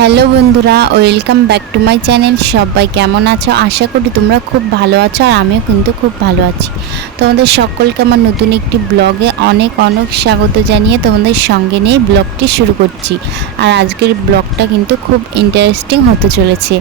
Hello বন্ধুরা, welcome back to my channel. সবাই কেমন আছো? আশা করি তোমরা খুব ভালো আছো, আর আমিও কিন্তু খুব ভালো আছি। তোমাদের সকলকে আমার নতুন একটি ব্লগে অনেক অনেক স্বাগত জানিয়ে তোমাদের সঙ্গে নিয়ে ব্লগটি শুরু করছি। আর আজকের ব্লগটা কিন্তু খুব ইন্টারেস্টিং হতে চলেছে।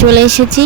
চলে এসেছি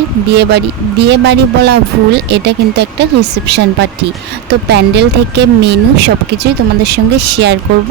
বিয়েবাড়ি বলা ভুল, এটা কিন্তু একটা রিসেপশন পার্টি। তো প্যান্ডেল থেকে মেনু সব কিছুই তোমাদের সঙ্গে শেয়ার করব।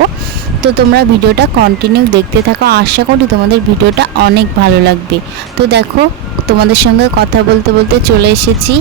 তো তোমরা ভিডিওটা কন্টিনিউ দেখতে থাকো, আশা করি তোমাদের ভিডিওটা অনেক ভালো লাগবে। তো দেখো, তোমাদের সঙ্গে কথা বলতে বলতে চলে এসেছি,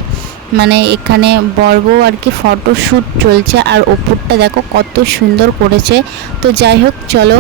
মানে এখানে বর্বউ আর কি ফটোশ্যুট চলছে, আর ওপরটা দেখো কত সুন্দর করেছে। তো যাই হোক, চলো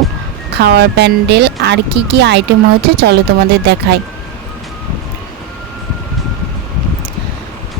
খাওয়ার প্যান্ডেল আর কি কি আইটেম হয়েছে চলো তোমাদের দেখাই।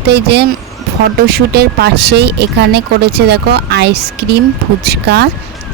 তো এই যে ফটোশ্যুটের পাশেই এখানে করেছে দেখো ice cream, phuchka,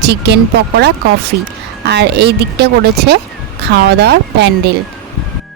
chicken pakora, coffee, আর এই দিকটা করেছে খাওয়া দাওয়ার প্যান্ডেল।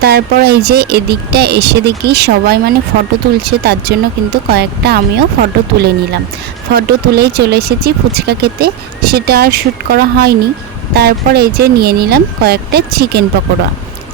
তারপর এই যে এদিকটা এসে দেখি সবাই মানে ফটো তুলছে, তার জন্য কিন্তু কয়েকটা আমিও ফটো তুলে নিলাম। ফটো তুলেই চলে এসেছি ফুচকা খেতে, সেটা আর শ্যুট করা হয়নি। তারপর এই যে নিয়ে নিলাম কয়েকটা চিকেন পকোড়া।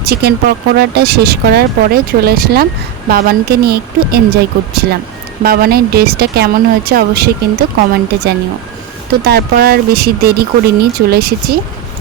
চিকেন পকোড়াটা শেষ করার পরে চলে আসলাম বাবানকে নিয়ে একটু এনজয় করছিলাম। বাবানের ড্রেসটা কেমন হয়েছে অবশ্যই কিন্তু কমেন্টে জানিও। তো তারপর আর বেশি দেরি করিনি, চলে এসেছি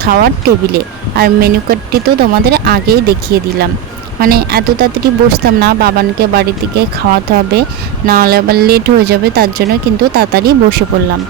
খাওয়ার টেবিলে। আর মেনু কার্ডটি তো তোমাদের আগেই দেখিয়ে দিলাম। মানে এত তাড়াতাড়ি বসতাম না, বাবানকে বাড়ি থেকে খাওয়াতে হবে, নাহলে আবার লেট হয়ে যাবে, তার জন্য কিন্তু তাড়াতাড়ি বসে পড়লাম।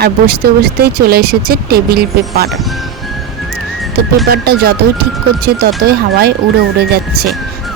আর বসতে বসতেই চলে এসেছে টেবিল পেপার। তো পেপারটা যতই ঠিক করছি ততই হাওয়ায় উড়ে উড়ে যাচ্ছে।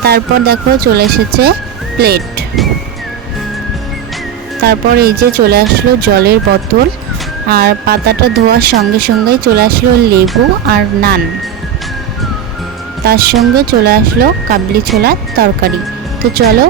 তারপর দেখো চলে এসেছে প্লেট। তারপর এই যে চলে আসলো জলের বোতল, আর পাতাটা ধোয়ার সঙ্গে সঙ্গেই চলে আসলো লেবু আর নান। তার সঙ্গে চলে আসলো কাবলি ছোলার তরকারি। তো চলো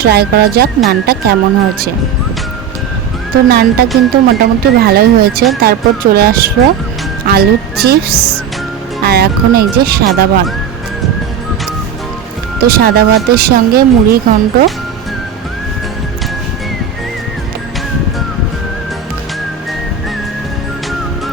ট্রাই করা যাক নানটা কেমন হয়েছে। তো নানটা কিন্তু মোটামুটি ভালোই হয়েছে। তারপর চলে আসলো আলুর চিপস, আর এখন এই যে সাদা ভাত। তো সাদা ভাতের সঙ্গে মুড়ি ঘন্ট।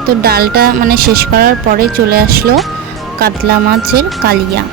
তো ডালটা মানে শেষ করার পরে চলে আসলো কাতলা মাছের কালিয়া।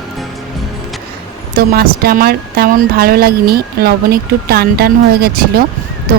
তো মাছটা আমার তেমন ভালো লাগেনি, লবণ একটু টান টান হয়ে গেছিলো। তো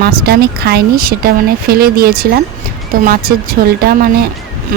মাছটা আমি খাইনি, সেটা মানে ফেলে দিয়েছিলাম। তো মাছের ঝোলটা মানে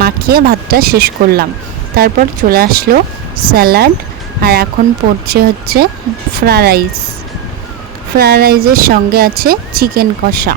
মাখিয়ে ভাতটা শেষ করলাম। তারপর চলে আসলো স্যালাড, আর এখন পড়ছে হচ্ছে ফ্রাইড রাইস। ফ্রাইড রাইসের সঙ্গে আছে চিকেন কষা।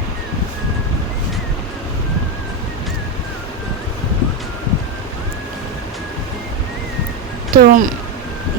তো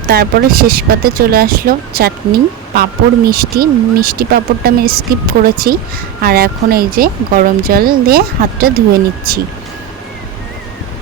তারপরে শেষ পাতে চলে আসলো চাটনি, পাঁপড়, মিষ্টি পাঁপড়টা আমি স্কিপ করেছি। আর এখন এই যে গরম জল দিয়ে হাতটা ধুয়ে নিচ্ছি।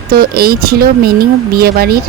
তো এই ছিল মেনু বিয়েবাড়ির।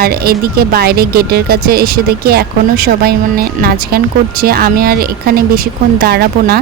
আর এদিকে বাইরে গেটের কাছে এসে দেখি এখনও সবাই মানে নাচ গান করছে। আমি আর এখানে বেশিক্ষণ দাঁড়াবো না,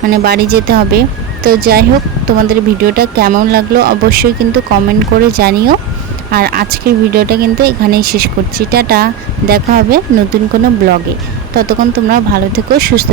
মানে বাড়ি যেতে হবে। তো যাই হোক, তোমাদের ভিডিওটা কেমন লাগলো অবশ্যই কিন্তু কমেন্ট করে জানিও। আর আজকের ভিডিওটা কিন্তু এখানেই শেষ করছি। টাটা, দেখা হবে নতুন কোনো ব্লগে। ততক্ষণ তোমরা ভালো থেকো, সুস্থ।